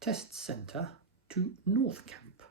test centre to North Camp.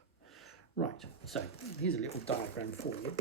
Right, so here's a little diagram for you.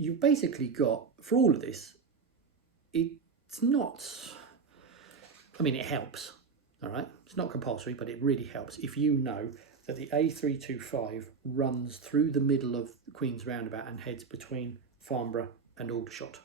You've basically got, for all of this, it's not, I mean, it helps, all right? It's not compulsory, but it really helps if you know that the A325 runs through the middle of Queen's Roundabout and heads between Farnborough and Aldershot,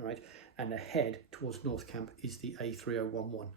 all right? And ahead towards North Camp is the A3011.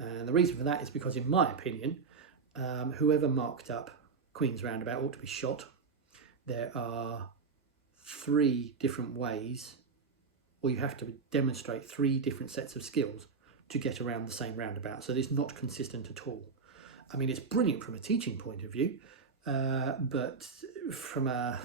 And the reason for that is because, in my opinion, whoever marked up Queen's Roundabout ought to be shot. There are 3 different ways, or you have to demonstrate 3 different sets of skills to get around the same roundabout. So it's not consistent at all. I mean, it's brilliant from a teaching point of view, but from a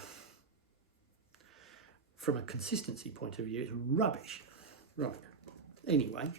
consistency point of view, it's rubbish. Right. Anyway.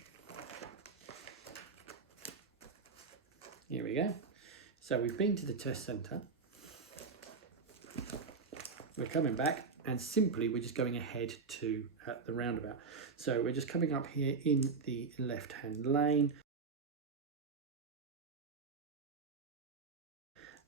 Here we go. So we've been to the test centre. We're coming back and simply we're just going ahead to the roundabout. So we're just coming up here in the left-hand lane.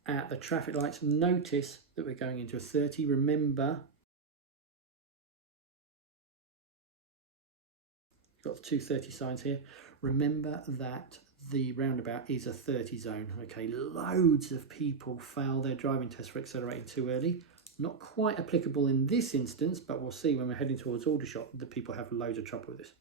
At the traffic lights, notice that we're going into a 30. Remember, you've got 2 30 signs here. Remember that the roundabout is a 30 zone. Okay, loads of people fail their driving test for accelerating too early. Not quite applicable in this instance, but we'll see when we're heading towards Aldershot that people have loads of trouble with this.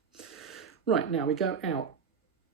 Right, now we go out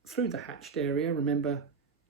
through the hatched area. Remember,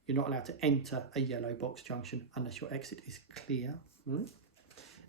you're not allowed to enter a yellow box junction unless your exit is clear. Right?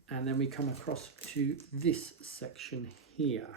And then we come across to this section here.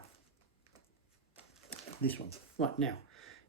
This one. Right, now,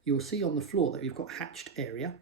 you'll see on the floor that we've got hatched area.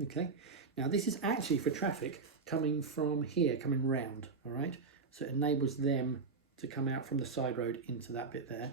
Okay, now this is actually for traffic coming from here, coming round, all right? So it enables them to come out from the side road into that bit there.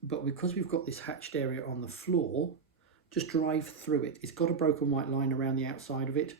But because we've got this hatched area on the floor, just drive through it. It's got a broken white line around the outside of it.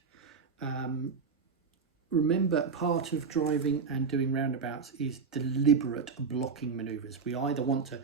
Remember, part of driving and doing roundabouts is deliberate blocking manoeuvres. We either want to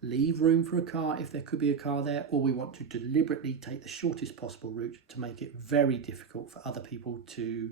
leave room for a car if there could be a car there, or we want to deliberately take the shortest possible route to make it very difficult for other people to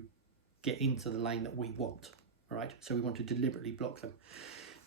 get into the lane that we want. All right, so we want to deliberately block them.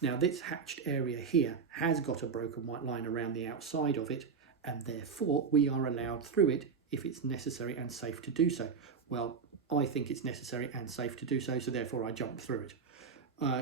Now, this hatched area here has got a broken white line around the outside of it, and therefore we are allowed through it if it's necessary and safe to do so. Well, I think it's necessary and safe to do so, so therefore I jump through it.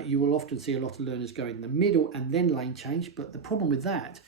You will often see a lot of learners go in the middle and then lane change, but the problem with that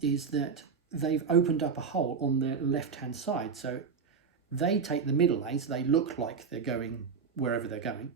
is that they've opened up a hole on the left-hand side. So they take the middle lane, so they look like they're going wherever they're going.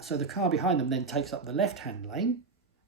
So the car behind them then takes up the left-hand lane,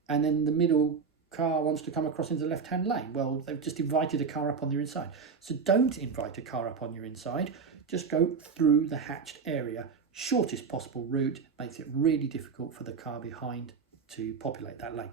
and then the middle car wants to come across into the left-hand lane. Well, they've just invited a car up on their inside. So don't invite a car up on your inside. Just go through the hatched area. Shortest possible route makes it really difficult for the car behind to populate that lane.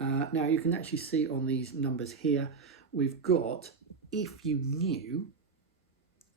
Now you can actually see on these numbers here, we've got, if you knew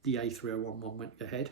the A3011 went ahead,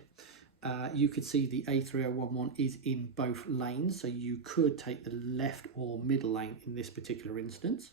you could see the A3011 is in both lanes, so you could take the left or middle lane in this particular instance.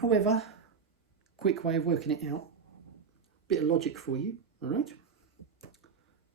However, quick way of working it out, bit of logic for you, all right?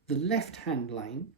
The left-hand lane,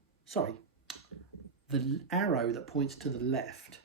the arrow that points to the left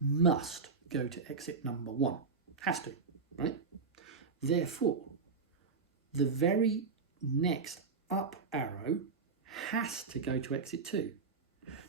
must go to exit number 1. Has to, right? Therefore, the very next up arrow has to go to exit 2.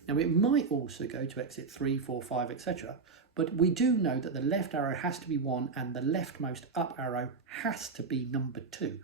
Now, it might also go to exit 3, 4, 5, etc. But we do know that the left arrow has to be 1 and the leftmost up arrow has to be number 2.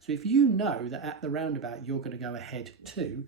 So if you know that at the roundabout you're going to go ahead 2,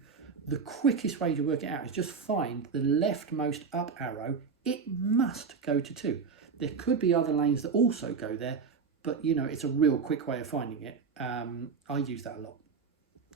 the quickest way to work it out is just find the leftmost up arrow. It must go to 2. There could be other lanes that also go there, but you know, it's a real quick way of finding it. I use that a lot.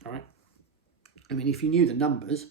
All right. I mean, if you knew the numbers,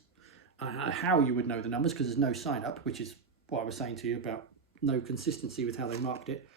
how you would know the numbers, because there's no sign up, which is what I was saying to you about no consistency with how they marked it.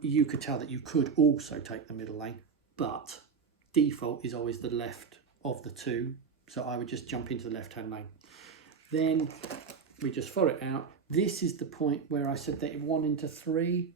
you could tell that you could also take the middle lane, but default is always the left of the two, so I would just jump into the left-hand lane. Then we just follow it out. This is the point where I said that it 1 into 3,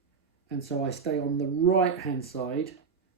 and so I stay on the right-hand side,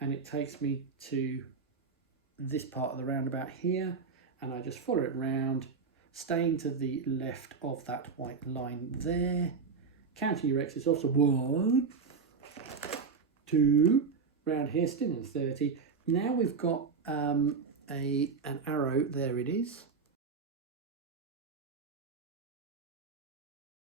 and it takes me to this part of the roundabout here, and I just follow it round, staying to the left of that white line there, counting your exits off, so 1, 2, round here, still in 30. Now we've got an arrow, there it is,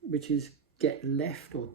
which is get left or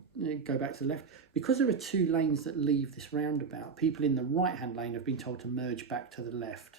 go back to the left. Because there are 2 lanes that leave this roundabout, people in the right-hand lane have been told to merge back to the left.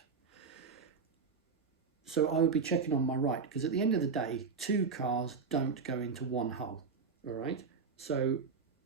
So I would be checking on my right, because at the end of the day, 2 cars don't go into one hole, all right? So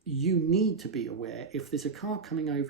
you need to be aware, if there's a car coming over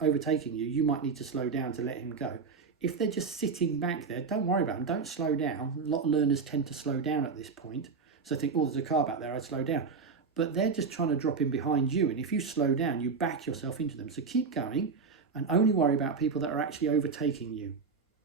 overtaking you, you might need to slow down to let him go. If they're just sitting back there, don't worry about them, don't slow down. A lot of learners tend to slow down at this point. So think, oh, there's a car back there, I'd slow down. But they're just trying to drop in behind you, and if you slow down, you back yourself into them. So keep going, and only worry about people that are actually overtaking you,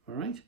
all right?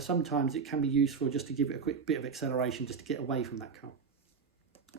Sometimes it can be useful just to give it a quick bit of acceleration just to get away from that car.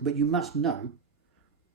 But you must know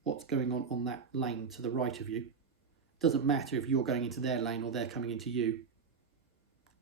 what's going on that lane to the right of you. It doesn't matter if you're going into their lane or they're coming into you.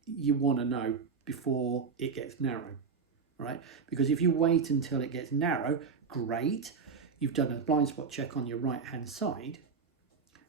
You want to know before it gets narrow, right? Because if you wait until it gets narrow, great, you've done a blind spot check on your right-hand side,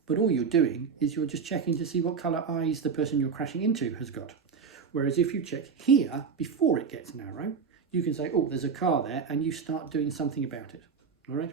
but all you're doing is you're just checking to see what colour eyes the person you're crashing into has got. Whereas if you check here before it gets narrow, you can say, oh, there's a car there, and you start doing something about it, all right?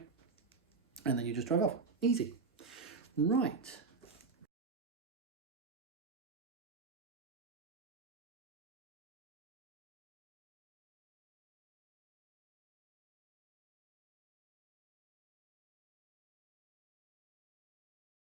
And then you just drive off. Easy. Right.